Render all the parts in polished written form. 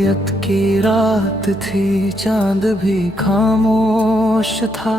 कबूलियत की रात थी, चांद भी खामोश था।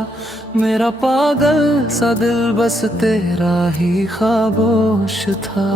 मेरा पागल सा दिल बस तेरा ही खामोश था।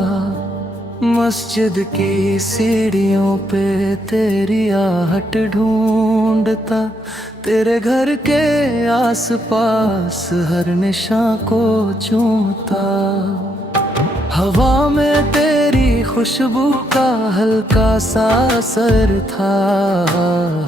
मस्जिद की सीढ़ियों पे तेरी आहट ढूंढता, तेरे घर के आसपास हर निशान को चूमता। हवा में तेरी खुशबू का हल्का सा असर था,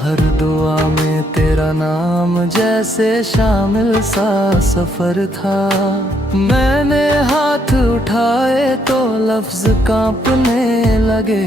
हर दुआ में तेरा नाम जैसे शामिल सा सफर था। मैंने हाथ उठाए तो लफ्ज कांपने लगे,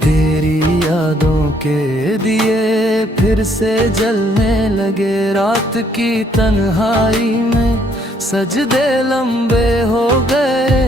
तेरी यादों के दिए फिर से जलने लगे। रात की तन्हाई में सजदे लंबे हो गए,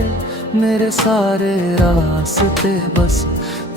मेरे सारे रास्ते बस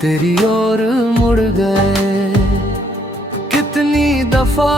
तेरी ओर मुड़ गए। कितनी दफा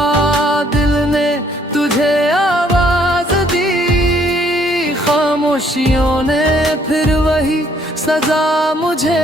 दिल ने तुझे आवाज दी, खामोशियों ने फिर वही सजा मुझे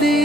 दी।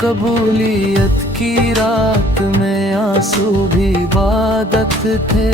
कबूलियत की रात में आंसू भी इबादत थे,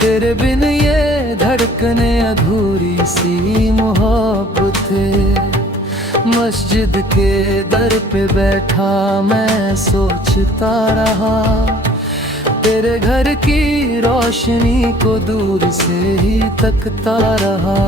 तेरे बिन ये धड़कने अधूरी सी मोहब्बत थे। मस्जिद के दर पे बैठा मैं सोचता रहा, तेरे घर की रोशनी को दूर से ही तकता रहा।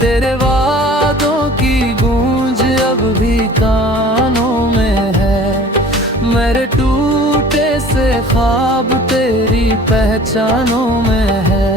तेरे वादों की गूंज अब भी कानों में है, मेरे टूटे से ख्वाब तेरी पहचानों में है।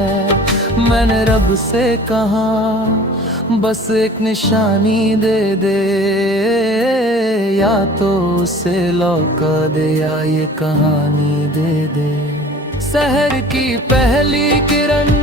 मैंने रब से कहा बस एक निशानी दे दे, या तो उसे लौका दे या ये कहानी दे दे। शहर की पहली किरण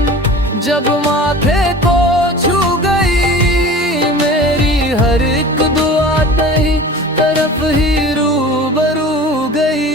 जब माथे को छू गई, मेरी हर एक दुआ तेरी तरफ ही रूबरू गई।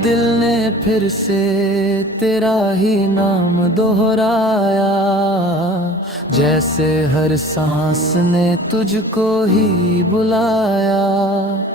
दिल ने फिर से तेरा ही नाम दोहराया, जैसे हर सांस ने तुझको ही बुलाया।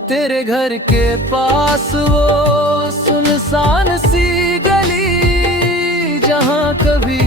तेरे घर के पास वो सुनसान सी गली, जहाँ कभी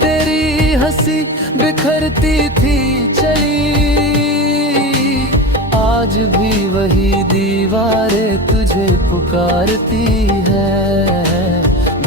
तेरी हंसी बिखरती थी चली, आज भी वही दीवारें तुझे पुकारती है।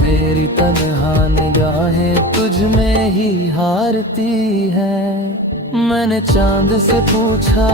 मेरी तन्हा निगाहें तुझ में ही हारती है। मैंने चांद से पूछा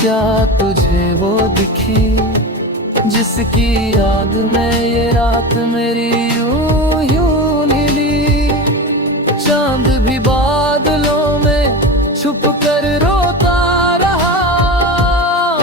क्या तुझे वो दिखी, जिसकी याद में ये रात मेरी यूं यूं नीली। चांद भी बादलों में छुप कर रोता रहा,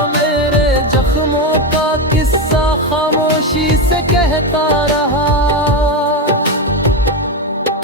मेरे जख्मों का किस्सा खामोशी से कहता रहा।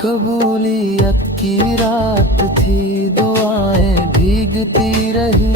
कबूलियत की रात थी, दुआएं भीगती रही,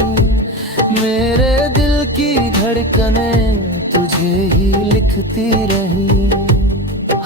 मेरे दिल की धड़कनें तुझे ही लिखती रही।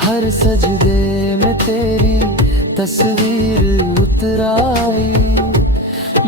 हर सजदे में तेरी तस्वीर उतराई,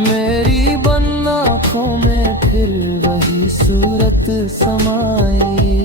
मेरी बन आँखों में फिर वही सूरत समाई।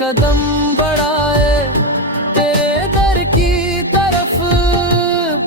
कदम बढ़ाए तेरे दर की तरफ,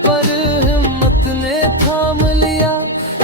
पर हिम्मत ने थाम लिया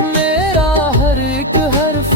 मेरा हर एक हर्फ।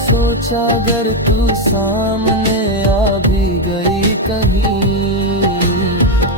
सोचा अगर तू सामने आ भी गई कहीं,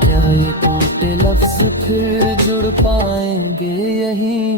क्या ये टूटे लफ्ज फिर जुड़ पाएंगे यहीं।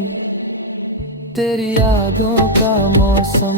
तेरी यादों का मौसम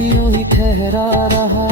यूं ही ठहरा रहा,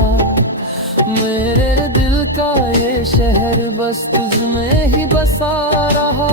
मेरे दिल का ये शहर बस तुझ में ही बसा रहा।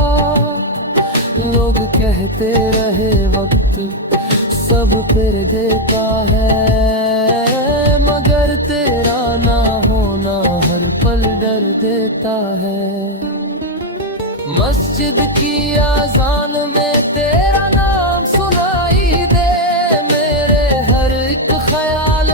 लोग कहते रहे वक्त सब फिर देता है, मगर तेरा ना होना हर पल डर देता है। मस्जिद की आजान में तेरा नाम सुनाई दे, मेरे हर एक ख्याल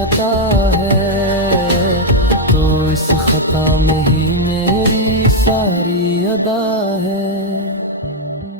खता है, तो इस खता में ही मेरी सारी अदा है।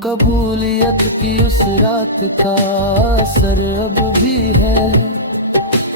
कबूलियत की उस रात का असर अब भी है,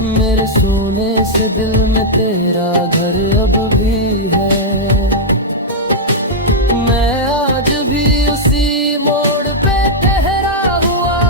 मेरे सोने से दिल में तेरा घर अब भी है। मैं आज भी उसी मोड़ पे ठहरा हुआ,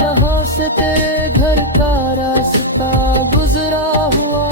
जहाँ से तेरे घर का रास्ता गुजरा हुआ।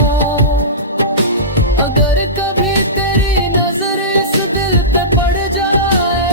अगर कभी तेरी नजर इस दिल पे पड़ जाए,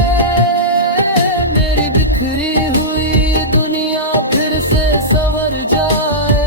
मेरी बिखरी हुई दुनिया फिर से संवर जाए।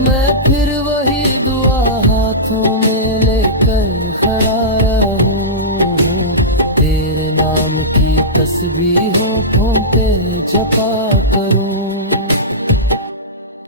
मैं फिर वही दुआ हाथों में लेकर खड़ा रहूं, तेरे नाम की तस्बीहों पे जपा करूं।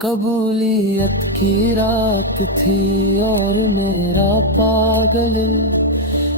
कबूलियत की रात थी और मेरा पागल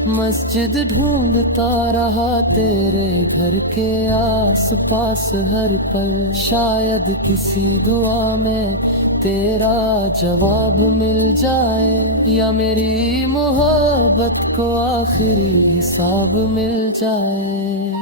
मस्जिद ढूंढता रहा तेरे घर के आस पास हर पल। शायद किसी दुआ में तेरा जवाब मिल जाए, या मेरी मोहब्बत को आखिरी हिसाब मिल जाए।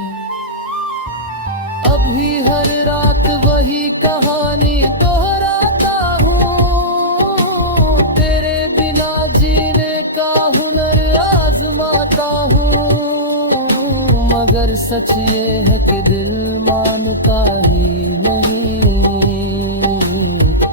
अभी हर रात वही कहानी दोहराता हूँ, तेरे बिना जीने का हुनर आजमाता हूँ। मगर सच ये है कि दिल मानता ही नहीं,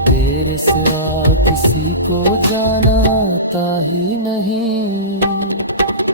तेरे सिवा किसी को जानता ही नहीं।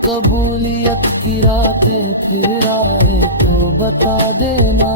कबूलियत की रातें फिर आए तो बता देना,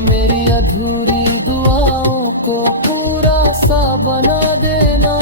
मेरी अधूरी दुआओं को पूरा सा बना देना।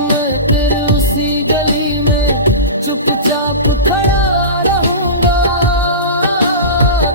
मैं तेरे उसी गली में चुपचाप खड़ा रहूंगा,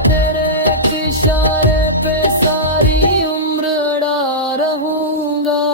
तेरे एक इशारे पे सारी उम्र अड़ा रहूंगा।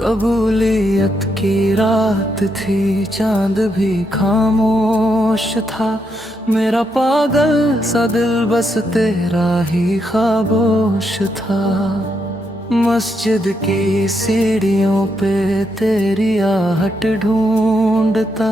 कबूलियत की रात थी, चांद भी खामोश था। मेरा पागल सा दिल बस तेरा ही खामोश था। मस्जिद की सीढ़ियों पे तेरी आहट ढूंढता,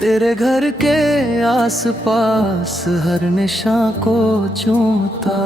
तेरे घर के आसपास हर निशान को चूमता।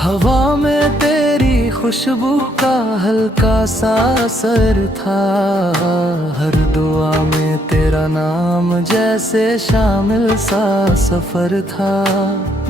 हवा में तेरी खुशबू का हल्का सा असर था, हर दुआ में तेरा नाम जैसे शामिल सा सफर था।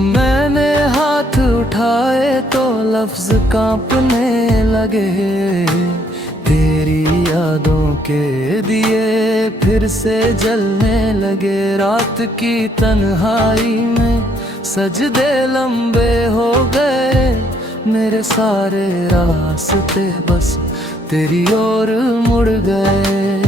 मैंने हाथ उठाए तो लफ्ज कांपने लगे, तेरी यादों के दिए फिर से जलने लगे। रात की तन्हाई में सजदे लंबे हो गए, मेरे सारे रास्ते बस तेरी ओर मुड़ गए।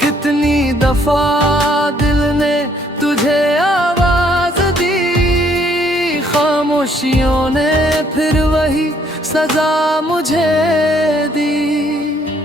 कितनी दफा दिल ने तुझे आवाज दी, खामोशियों ने फिर वही सजा मुझे दी।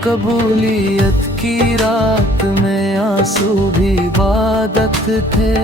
कबूलियत की रात में आंसू भी इबादत थे,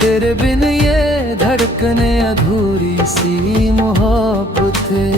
तेरे बिन ये धड़कने अधूरी सी मोहब्बत थे।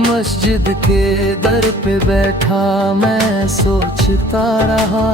मस्जिद के दर पे बैठा मैं सोचता रहा,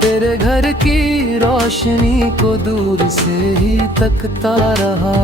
तेरे घर की रोशनी को दूर से ही तकता रहा।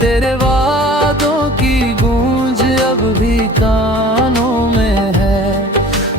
तेरे वादों की गूंज अब भी कानों में है,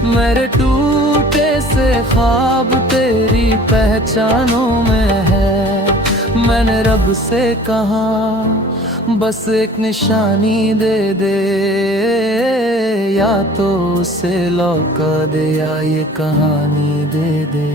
मेरे टूटे से ख्वाब तेरी पहचानों में है। मैंने रब से कहा बस एक निशानी दे दे, या तो उसे लौका दे या ये कहानी दे दे।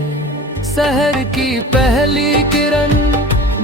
शहर की पहली किरण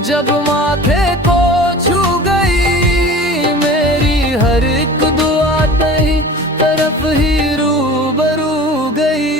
जब माथे को छू गई, मेरी हर एक दुआ तेरी तरफ ही रूबरू गई।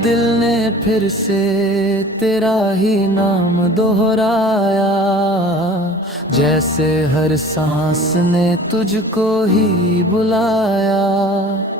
दिल ने फिर से तेरा ही नाम दोहराया, जैसे हर सांस ने तुझको ही बुलाया।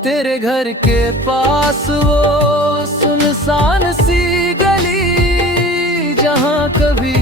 तेरे घर के पास वो सुनसान सी गली, जहाँ कभी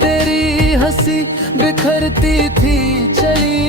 तेरी हंसी बिखरती थी चली,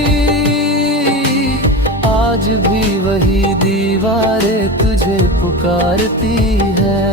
आज भी वही दीवारें तुझे पुकारती है।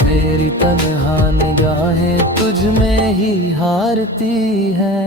मेरी तन्हा निगाहें तुझ में ही हारती है।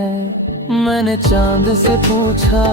मैंने चांद से पूछा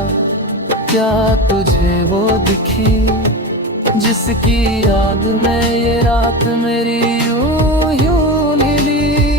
क्या तुझे वो दिखी, जिसकी याद में ये रात मेरी यूं यूं नीली।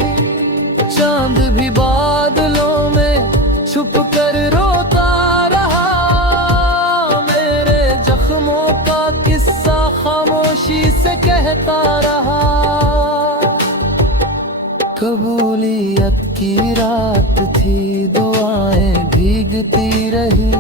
चांद भी बादलों में छुप कर रोता रहा, मेरे जख्मों का किस्सा खामोशी से कहता रहा। कबूलियत की रात थी, दुआएं भीगती रही,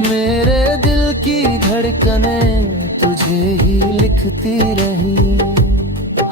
मेरे दिल की धड़कनें तुझे ही लिखती रही।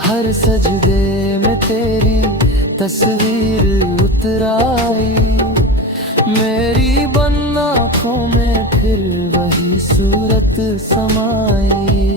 हर सजदे में तेरी तस्वीर उतराई, मेरी बंद आँखों में फिर वही सूरत समाई।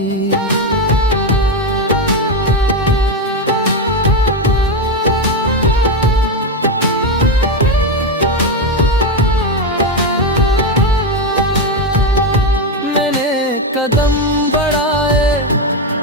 मैंने कदम बढ़ाए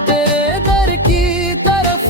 तेरे दर की तरफ,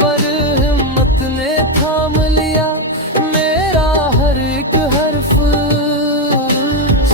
पर हिम्मत ने थाम लिया मेरा हर एक हर्फ।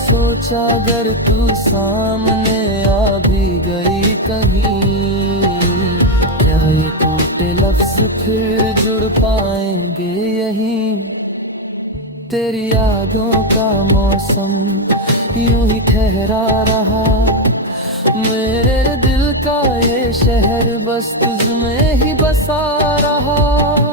सोचा अगर तू सामने आ भी गई कहीं, क्या ये टूटे लफ्ज फिर जुड़ पाएंगे यहीं। तेरी यादों का मौसम यूं ही ठहरा रहा, मेरे दिल का ये शहर बस तुझ में ही बसा रहा।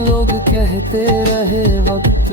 लोग कहते रहे वक्त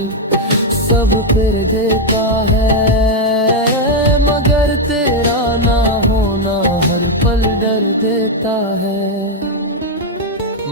सब फिर देता है, मगर तेरा ना होना हर पल डर देता है।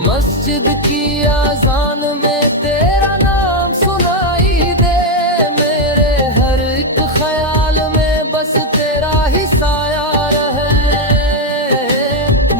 मस्जिद की आजान में तेरा नाम सुनाई दे, मेरे हर एक ख्याल में बस तेरा ही साया रहे।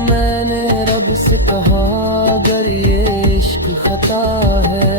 मैंने रब से कहा अगर ये इश्क खता है,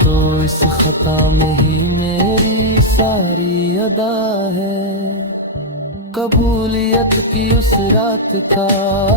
तो इस खता में ही मेरी सारी अदा है। कबूलियत की उस रात का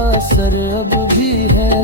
असर अब भी है,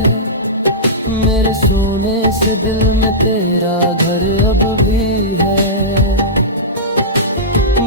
मेरे सोने से दिल में तेरा घर अब भी है।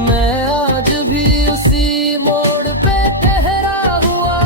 मैं आज भी उसी मोड़ पे ठहरा हुआ,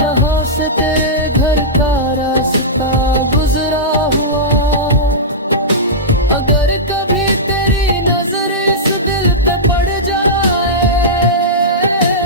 जहाँ से तेरे घर का रास्ता गुजरा हुआ। अगर कभी तेरी नजर इस दिल पे पड़ जाए,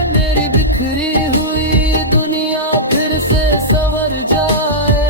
मेरी बिखरी हुई दुनिया फिर से संवर जाए।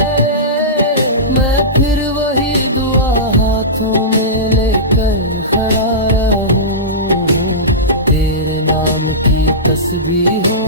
मैं फिर वही दुआ हाथों में लेकर खड़ा रहूं, तेरे नाम की तस्बीहों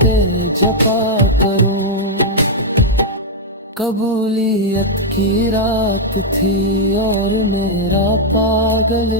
पे जपा करूं। कबूलियत की रात थी और मेरा पागल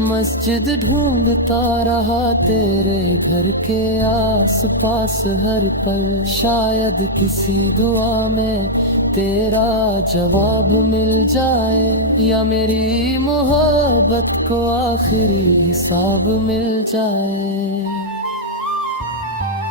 मस्जिद ढूंढता रहा तेरे घर के आस पास हर पल। शायद किसी दुआ में तेरा जवाब मिल जाए, या मेरी मोहब्बत को आखिरी हिसाब मिल जाए।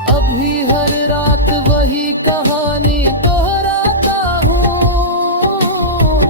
अभी हर रात वही कहानी दोहराता हूँ,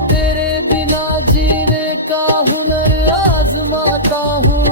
तेरे बिना जीने का हुनर आजमाता हूँ।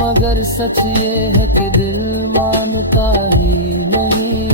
मगर सच ये है कि दिल मानता ही नहीं,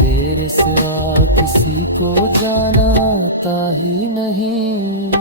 तेरे सिवा किसी को जानता ही नहीं।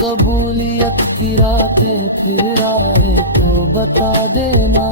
कबूलियत की रातें फिर आए तो बता देना,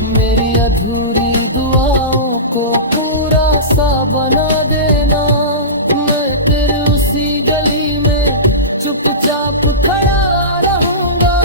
मेरी अधूरी दुआओं को पूरा सा बना देना। मैं तेरे उसी गली में चुपचाप खड़ा रहूंगा,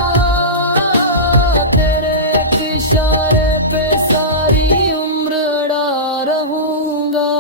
तेरे एक इशारे पे सारी उम्र अड़ा रहूंगा।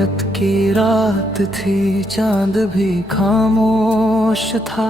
कबूलियत की रात थी, चांद भी खामोश था।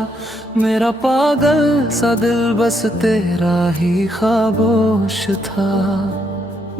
मेरा पागल सा दिल बस तेरा ही खामोश था।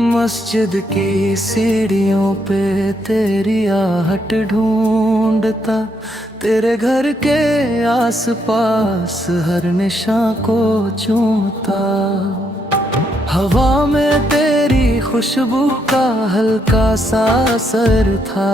मस्जिद की सीढ़ियों पे तेरी आहट ढूंढता, तेरे घर के आसपास हर निशान को चूमता। हवा में तेरी खुशबू का हल्का सा असर था,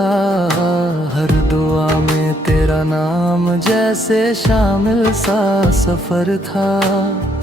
हर दुआ में तेरा नाम जैसे शामिल सा सफर था।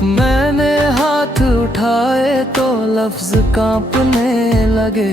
मैंने हाथ उठाए तो लफ्ज कांपने लगे,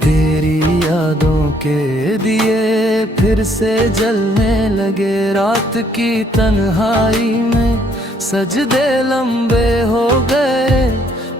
तेरी यादों के दिए फिर से जलने लगे। रात की तन्हाई में सजदे लंबे हो गए,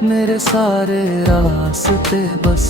मेरे सारे रास्ते बस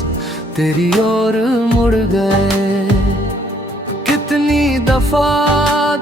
तेरी ओर मुड़ गए। कितनी दफा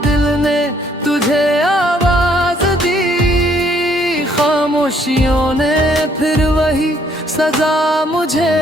दिल ने तुझे आवाज दी, खामोशियों ने फिर वही सजा मुझे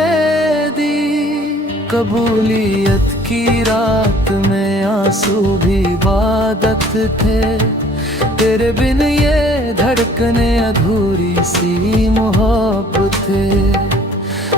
दी। कबूलियत की रात में आंसू भी इबादत थे, तेरे बिन ये धड़कने अधूरी सी मोहब्बत थे।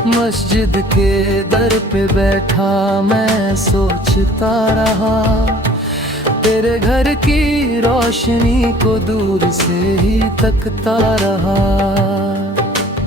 मस्जिद के दर पे बैठा मैं सोचता रहा, तेरे घर की रोशनी को दूर से ही तकता रहा।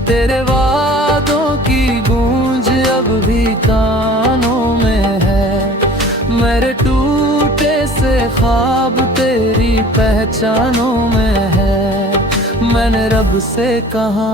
तेरे वादों की गूंज अब भी कानों में है, मेरे टूटे से ख्वाब तेरी पहचानों में है। मैंने रब से कहा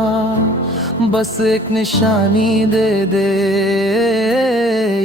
बस एक निशानी दे दे,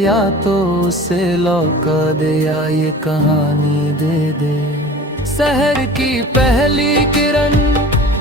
या तो उसे लौका दे या ये कहानी दे दे। शहर की पहली किरण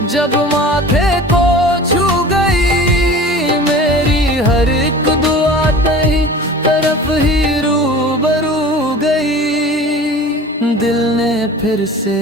जब माथे को छू गई, मेरी हर एक दुआ तेरी तरफ ही रूबरू गई। दिल ने फिर से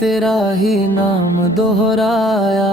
तेरा ही नाम दोहराया,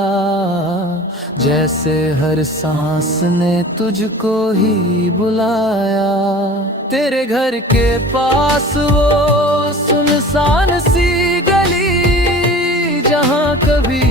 जैसे हर सांस ने तुझको ही बुलाया। तेरे घर के पास वो सुनसान सी गली, जहाँ कभी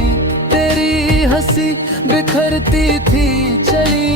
तेरी हंसी बिखरती थी चली,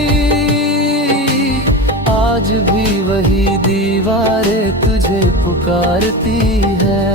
आज भी वही दीवारें तुझे पुकारती है।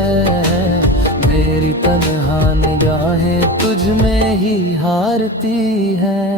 मेरी तन्हा निगाहें तुझ में ही हारती है।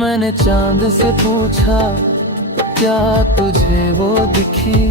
मैंने चांद से पूछा क्या तुझे वो दिखी,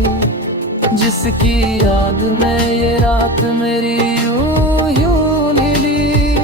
जिसकी याद में ये रात मेरी यूं यूं नीली।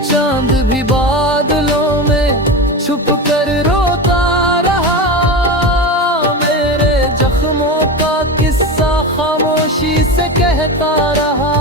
चांद भी बादलों में छुप कर रोता रहा, मेरे जख्मों का किस्सा खामोशी से कहता रहा।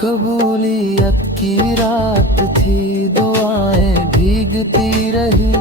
कबूलियत की रात थी, दुआएं भीगती रही,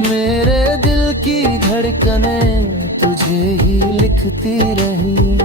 मेरे दिल की धड़कनें तुझे ही लिखती रही।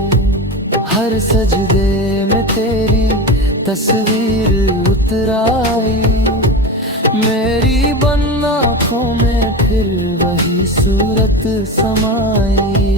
हर सजदे में तेरी तस्वीर उतराई, मेरी बन आँखों में फिर वही सूरत समाई।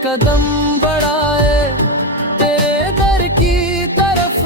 कदम बढ़ाए तेरे दर की तरफ,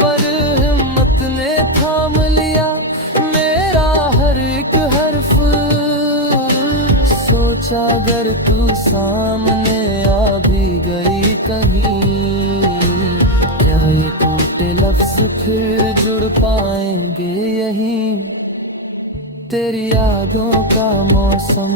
पर हिम्मत ने थाम लिया मेरा हर एक हर्फ। सोचा अगर तू सामने आ भी गई कहीं, क्या ये टूटे लफ्ज फिर जुड़ पाएंगे यहीं। तेरी यादों का मौसम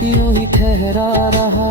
यूं ही ठहरा रहा,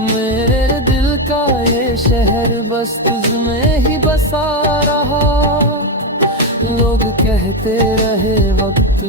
मेरे दिल का ये शहर बस तुझ में ही बसा रहा। लोग कहते रहे वक्त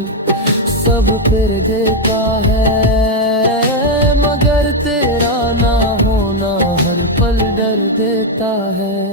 सब फिर देता है, मगर तेरा ना होना हर पल डर देता है।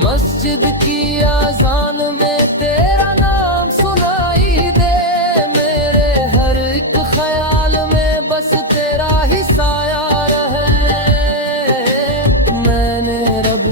मस्जिद की आजान में तेरा नाम सुनाई दे, मेरे हर एक ख्याल में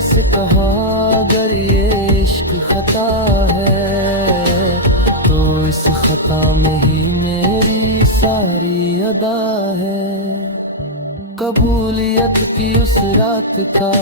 से कहा अगर ये इश्क खता है तो इस खता में ही मेरी सारी अदा है। कबूलियत की उस रात का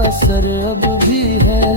असर अब भी है,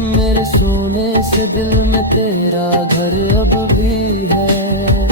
मेरे सोने से दिल में तेरा घर अब भी है।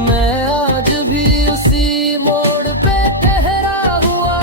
मैं आज भी उसी मोड़ पे ठहरा हुआ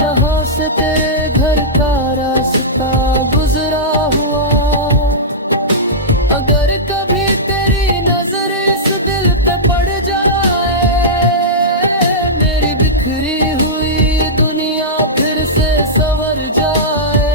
जहाँ से तेरे घर का रास्ता गुजरा हुआ। अगर कभी तेरी नजर इस दिल पे पड़ जाए, मेरी बिखरी हुई दुनिया फिर से संवर जाए।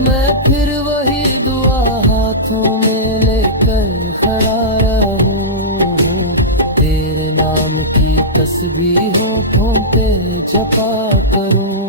मैं फिर वही दुआ हाथों में लेकर खड़ा रहूं, तेरे नाम की तस्बीह होठों पे जपा करूं।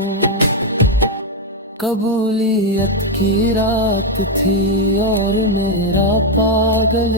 कबूलियत की रात थी और मेरा पागल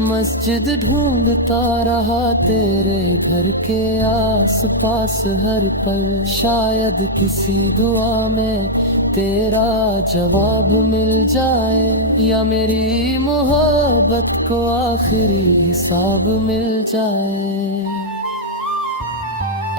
मस्जिद ढूंढता रहा तेरे घर के आस पास हर पल। शायद किसी दुआ में तेरा जवाब मिल जाए, या मेरी मोहब्बत को आखिरी हिसाब मिल जाए।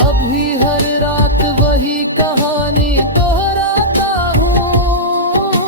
अभी हर रात वही कहानी दोहराता हूँ,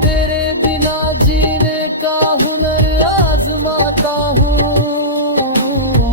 तेरे बिना जीने का हुनर आजमाता हूँ।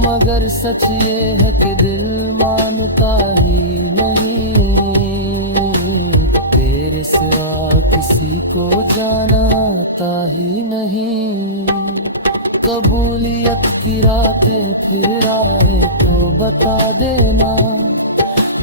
मगर सच ये है कि दिल मानता ही नहीं, तेरे सिवा किसी को जानता ही नहीं। कबूलियत की रातें फिर आए तो बता देना,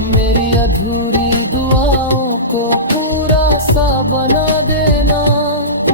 मेरी अधूरी दुआओं को पूरा सा बना देना।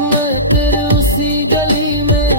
मैं तेरे उसी गली में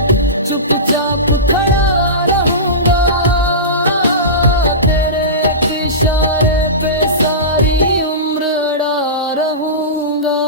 चुपचाप खड़ा रहूंगा, तेरे एक इशारे पे सारी उम्र अड़ा रहूंगा।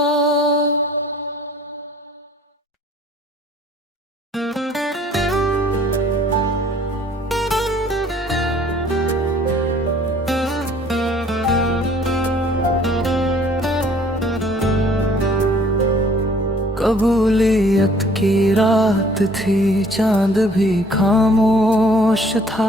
कबूलियत की रात थी, चांद भी खामोश था।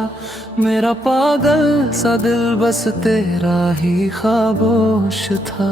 मेरा पागल सा दिल बस तेरा ही खामोश था।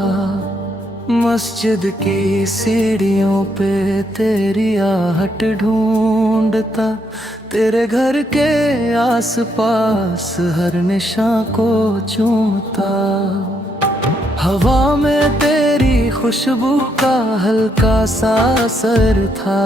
मस्जिद की सीढ़ियों पे तेरी आहट ढूंढता, तेरे घर के आसपास हर निशान को चूमता। हवा में तेरी खुशबू का हल्का सा असर था,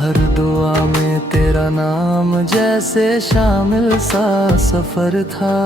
हर दुआ में तेरा नाम जैसे शामिल सा सफर था।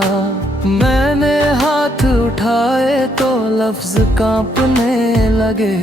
मैंने हाथ उठाए तो लफ्ज कांपने लगे,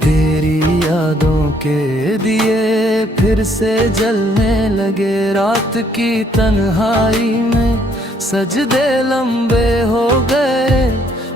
तेरी यादों के दिए फिर से जलने लगे। रात की तन्हाई में सजदे लंबे हो गए,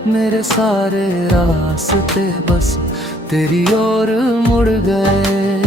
मेरे सारे रास्ते बस तेरी ओर मुड़ गए।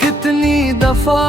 कितनी दफा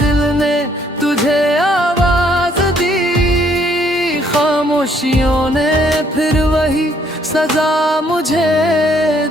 दिल ने तुझे आवाज दी, खामोशियों ने फिर वही सजा मुझे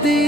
दी।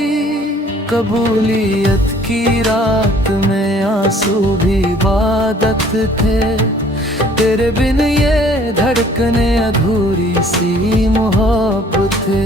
कबूलियत की रात में आंसू भी इबादत थे, तेरे बिन ये धड़कने अधूरी सी मोहब्बत थे।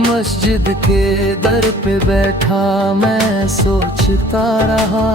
मस्जिद के दर पे बैठा मैं सोचता रहा,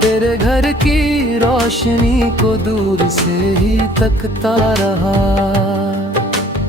तेरे घर की रोशनी को दूर से ही तकता रहा।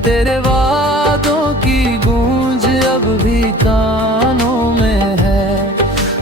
तेरे वादों की गूंज अब भी कानों में है,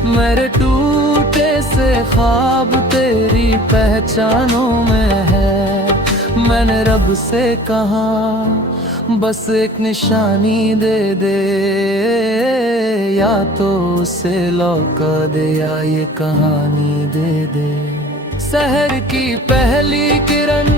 मेरे टूटे से ख्वाब तेरी पहचानों में है। मैंने रब से कहा बस एक निशानी दे दे, या तो उसे लौका दे या ये कहानी दे दे। शहर की पहली किरण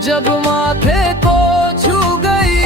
जब माथे को छू गई,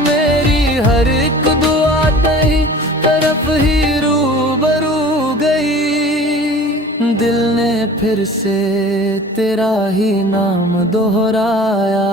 मेरी हर एक दुआ तेरी तरफ ही रूबरू गई। दिल ने फिर फिर से तेरा ही नाम दोहराया,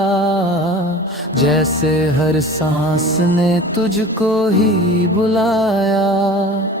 जैसे हर सांस ने तुझको ही बुलाया।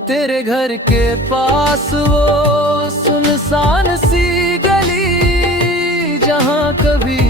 तेरे घर के पास वो सुनसान सी गली, जहाँ कभी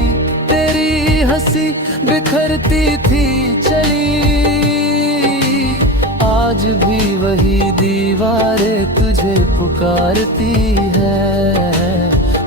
तेरी हंसी बिखरती थी चली, आज भी वही दीवारें तुझे पुकारती है।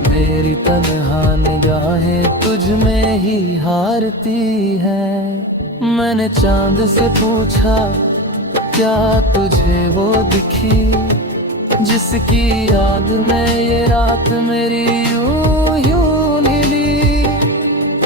मेरी तन्हा निगाहें तुझ में ही हारती है। मैंने चांद से पूछा क्या तुझे वो दिखी, जिसकी याद में ये रात मेरी यूं यूं निली।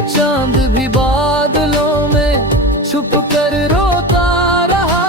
चांद भी बादलों में छुप कर रोता रहा,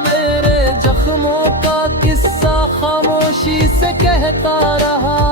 मेरे जख्मों का किस्सा खामोशी से कहता रहा।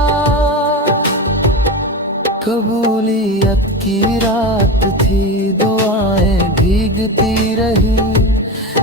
कबूलियत की रात थी, दुआएं भीगती रही,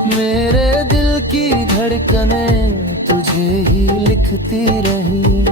मेरे दिल की धड़कनें तुझे ही लिखती रही।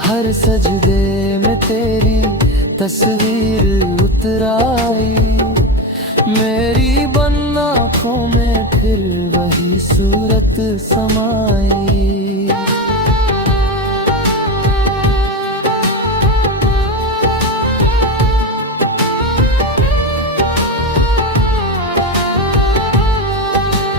हर सजदे में तेरी तस्वीर उतराई, मेरी बंद आँखों में फिर वही सूरत समाई।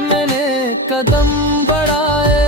मैंने कदम बढ़ाए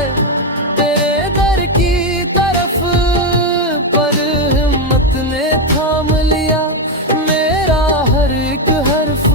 तेरे दर की तरफ, पर हिम्मत ने थाम लिया मेरा हर एक हर्फ।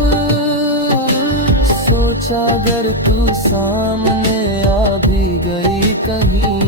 सोचा अगर तू सामने आ भी गई कहीं,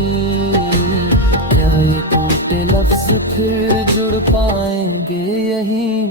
क्या ये टूटे लफ्ज फिर जुड़ पाएंगे यहीं।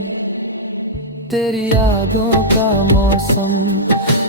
तेरी यादों का मौसम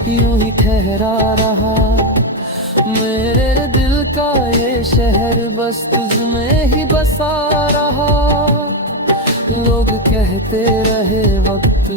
यूं ही ठहरा रहा, मेरे दिल का ये शहर बस तुझ में ही बसा रहा। लोग कहते रहे वक्त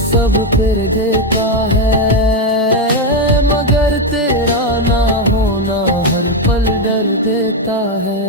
सब फिर देता है, मगर तेरा ना होना हर पल डर देता है।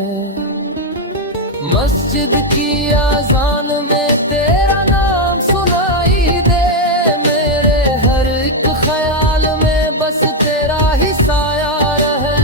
मस्जिद की आजान में तेरा नाम सुनाई दे, मेरे हर एक ख्याल में बस तेरा ही साया रहे।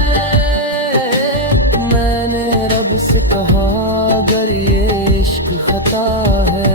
मैंने रब से कहा अगर ये इश्क खता है,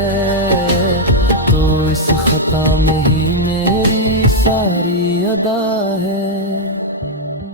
तो इस खता में ही मेरी सारी अदा है।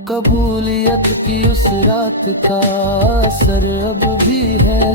कबूलियत की उस रात का असर अब भी है,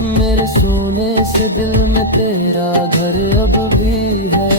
मेरे सोने से दिल में तेरा घर अब भी है।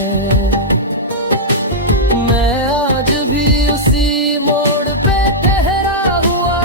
मैं आज भी उसी मोड़ पे ठहरा हुआ,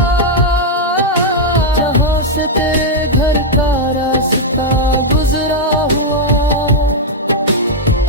जहाँ से तेरे घर का रास्ता गुजरा हुआ।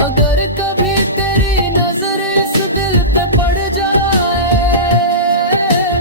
अगर कभी तेरी नजर इस दिल पे पड़ जाए,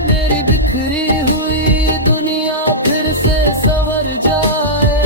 मेरी बिखरी हुई दुनिया फिर से संवर जाए।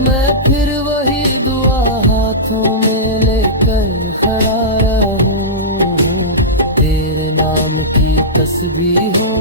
मैं फिर वही दुआ हाथों में लेकर खड़ा रहूं, तेरे नाम की तस्बीहों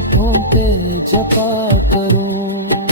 पे जपा करूं।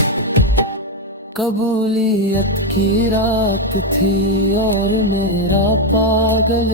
कबूलियत की रात थी और मेरा पागल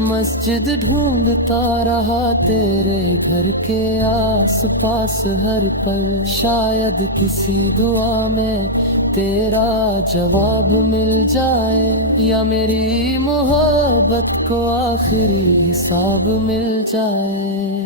मस्जिद ढूंढता रहा तेरे घर के आस पास हर पल। शायद किसी दुआ में तेरा जवाब मिल जाए, या मेरी मोहब्बत को आखिरी हिसाब मिल जाए।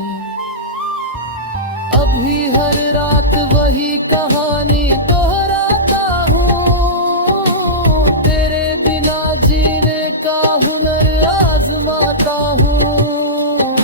अभी हर रात वही कहानी दोहराता हूँ, तेरे बिना जीने का हुनर आजमाता हूँ,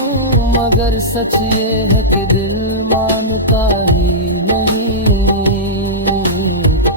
मगर सच ये है कि दिल मानता ही नहीं,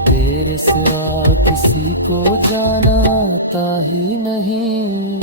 तेरे सिवा किसी को जानता ही नहीं।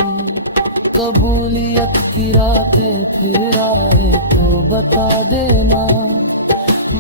कबूलियत की रातें फिर आए तो बता देना,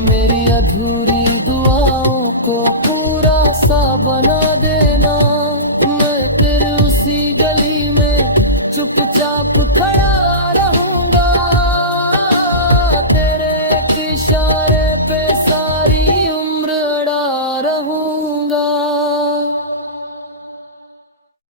मेरी अधूरी दुआओं को पूरा सा बना देना। मैं तेरे उसी गली में चुपचाप खड़ा